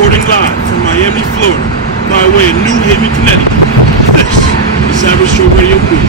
Reporting live from Miami, Florida, by way of New Haven, Connecticut. This is Average Show Radio News.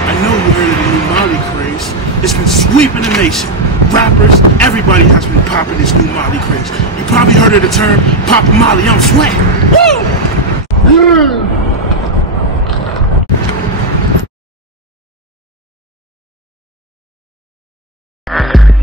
I know you heard of the new Molly craze. It's been sweeping the nation. Rappers, everybody has been popping this new Molly craze. You probably heard of the term "Pop Molly, I'm sweating." Woo!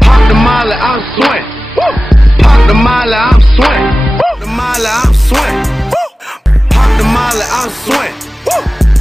Pop the Molly, I'm sweating. Pop the Molly, I'm sweating. The Molly, I'm sweating. Pop the Molly, I'm sweating.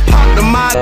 Pop the Molly.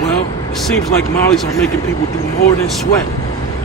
Well, it seems like Mollies are making people do more than sweat.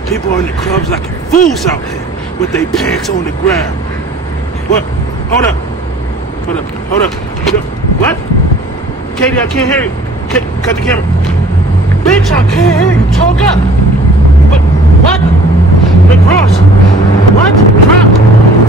People are in the clubs like fools out here with their pants on the ground. What? Hold up. Hold up. Hold up. Hold up. What? Katie, I can't hear you. Cut the camera. Bitch, I can't hear you. Talk up. But what? Rick Ross. What? Drop.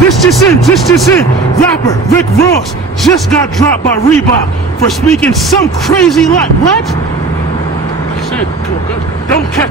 This just in. Rapper Rick Ross just got dropped by Reebok for speaking some crazy lie. What? I said talk up. Don't cut.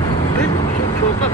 Talk up.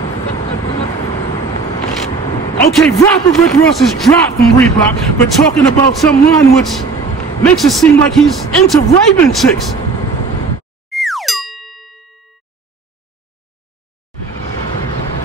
Okay, rapper Rick Ross is dropped from Reebok for talking about some line which makes it seem like he's into raping chicks.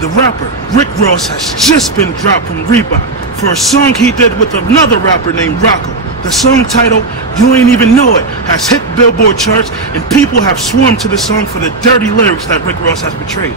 The rapper Rick Ross has just been dropped from Reebok for a song he did with another rapper named Rocco. The song title, You Ain't Even Know It, has hit Billboard charts and people have swarmed to the song for the dirty lyrics that Rick Ross has portrayed.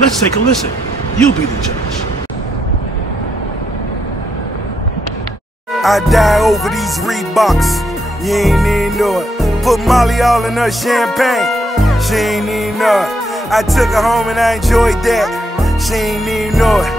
Let's take a listen. You be the judge. I die over these Reeboks, you ain't even know it. Put Molly all in her champagne, she ain't even know it. I took her home and I enjoyed that, she ain't even know it.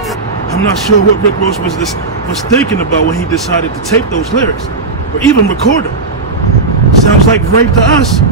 I'm not sure what Rick Ross was thinking about when he decided to tape those lyrics, or even record them. Sounds like rape to us.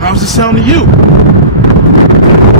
How's it sound to you?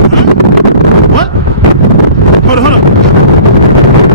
Huh? What? Hold on.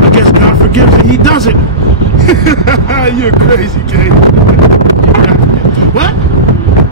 I guess God forgives and he doesn't. You're crazy, Kate. What?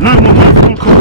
911 phone call.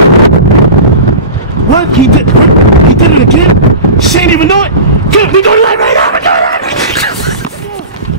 What? He did it again? She ain't even know it? Come on, we doing it right now.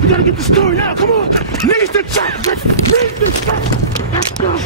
We gotta get the story now, come on. Niggas the chat, read this stuff. Let's go.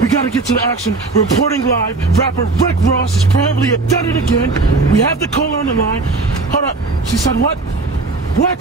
We gotta get to the action. Reporting live, rapper Rick Ross is probably done it again. We have the caller on the line. Hold up, she said what? What?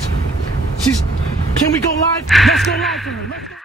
Can we go live? Let's go live for her. Let's go.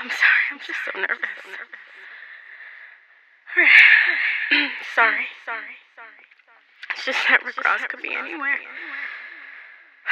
I'm sorry, I'm just so nervous. Alright. Sorry. It's just that Rick Ross could be anywhere.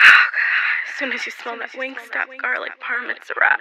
Oh God, as soon as you smell that Wingstop garlic parm, it's a wrap.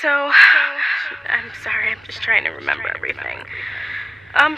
So, I'm sorry, I'm just trying to remember everything.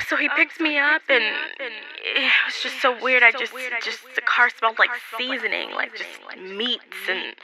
So he picked me up and it was just so weird. The car smelled like seasoning, like just meats and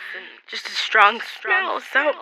just a strong smell. So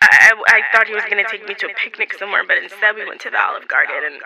I thought he was going to take me to a picnic somewhere, but instead we went to the Olive Garden and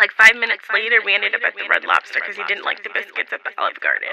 like 5 minutes later we ended up at the Red Lobster because he didn't like the biscuits at the Olive Garden.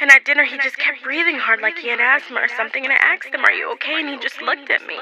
And at dinner, he just kept breathing hard like he had asthma or something, and I asked him, "Are you okay?" And he just looked at me.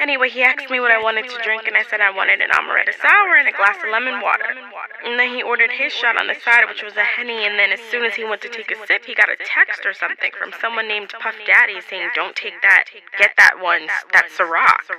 Anyway, he asked me what I wanted to drink, and I said I wanted an amaretto sour and a glass of lemon water. And then he ordered his shot on the side, which was a Henny, and then as soon as he went to take a sip, he got a text or something from someone named Puff Daddy saying, "Don't take that, get that one, that Ciroc."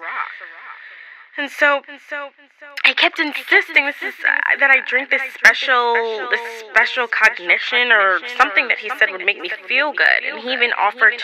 And so I kept insisting that I drink this special cognition or something that he said would make me feel good. And he even offered,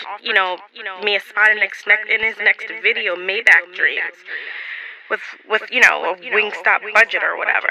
me a spot in his next video, Maybach Dreams. with you know, a Wingstop budget or whatever.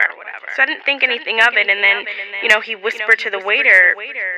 So I didn't think anything of it, and then, you know, he whispered to the waiter,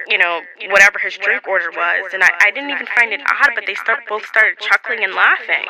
you know, whatever his drink order was, and I didn't even find it odd, but they both started chuckling and laughing.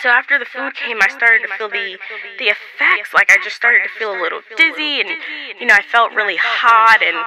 So after the food came, I started to feel the effects. Like, I just started to feel a little dizzy, and, you know, I felt really hot, and,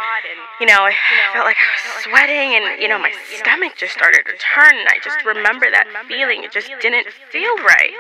you know, I felt like I was sweating, and, you know, my stomach just started to turn, and I just remember that feeling. It just didn't feel right.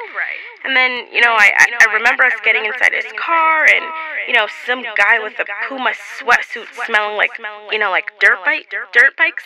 And then, you know, I remember us getting inside his car, and, you know, some guy with a Puma sweatsuit smelling like, you know, like dirt bike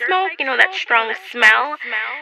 smoke, you know, that strong smell.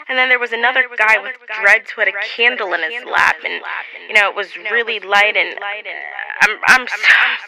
And then there was another guy with dreads who had a candle in his lap, and, you know, it was really light, and I'm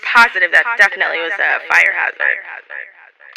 positive that definitely was a fire hazard.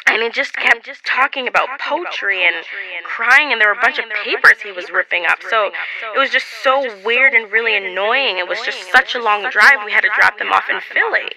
And he just kept talking about poetry and crying, and there were a bunch of papers he was ripping up. So it was just so weird and really annoying. It was just such a long drive. We had to drop them off in Philly.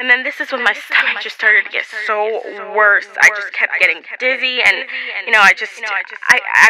And then this is when my stomach just started to get so worse. I just kept getting dizzy, and, you know, I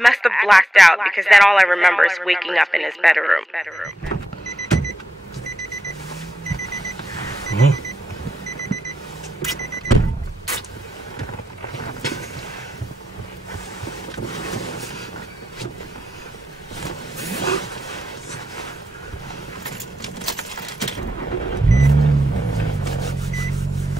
must have blacked out, because then all I remember is waking up in his bedroom.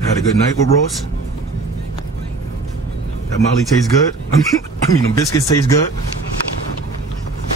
Had a good night with Ross? That Molly tastes good? I mean, them biscuits taste good?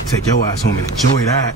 Take your ass home and enjoy that.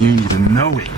You didn't even know it.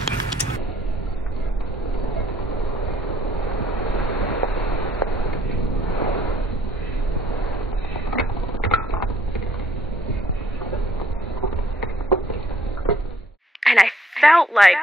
And I felt like,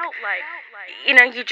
you know, your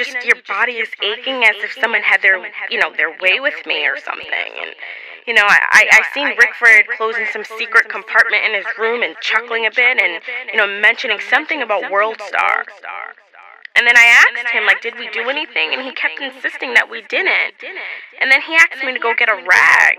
body is aching as if someone had their way with me or something. And, you know, I seen Rickford closing some secret compartment in his room and chuckling a bit, and, you know, mentioning something about World Star. And then I asked him, like, did we do anything? And he kept insisting that we didn't. And then he asked me to go get a rag.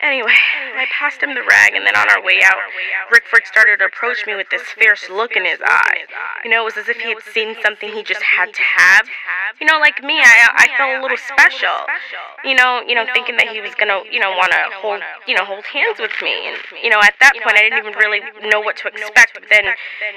Anyway, I passed him the rag, and then on our way out, Rickford started to approach me with this fierce look in his eye. You know, it was as if he had seen something he just had to have. You know, like me, I felt a little special. You know, thinking that he was gonna, you know, wanna hold hands with me. And, you know, at that point, I didn't even really know what to expect. But then,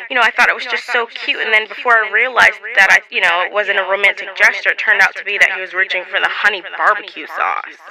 you know, I thought it was just so cute. And then before I realized that it wasn't a romantic gesture, it turned out to be that he was reaching for the honey barbecue sauce.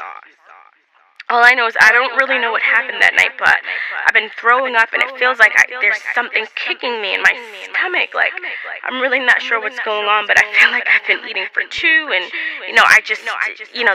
All I know is I don't really know what happened that night, but I've been throwing up, and it feels like there's something kicking me in my stomach. Like, I'm really not sure what's going on, but I feel like I've been eating for two, and, you know,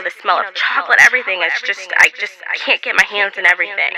the smell of chocolate, everything, I can't get my hands in everything.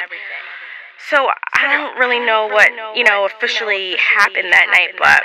So I don't really know what, you know, officially happened that night, but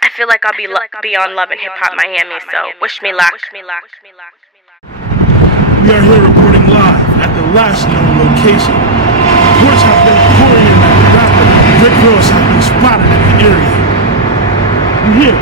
I feel like I'll be on Love and Hip Hop Miami, so wish me luck. We are here reporting live at the last known location. Reports have been pouring in that the rapper Rick Ross has been spotted in the area. Here,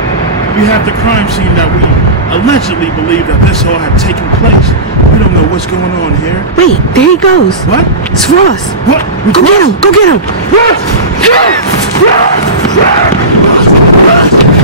we have the crime scene that we allegedly believe that this all had taken place. We don't know what's going on here. Wait, there he goes. What? It's Ross. What? Go get him! Go get him!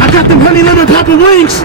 I got them honey lemon pepper wings!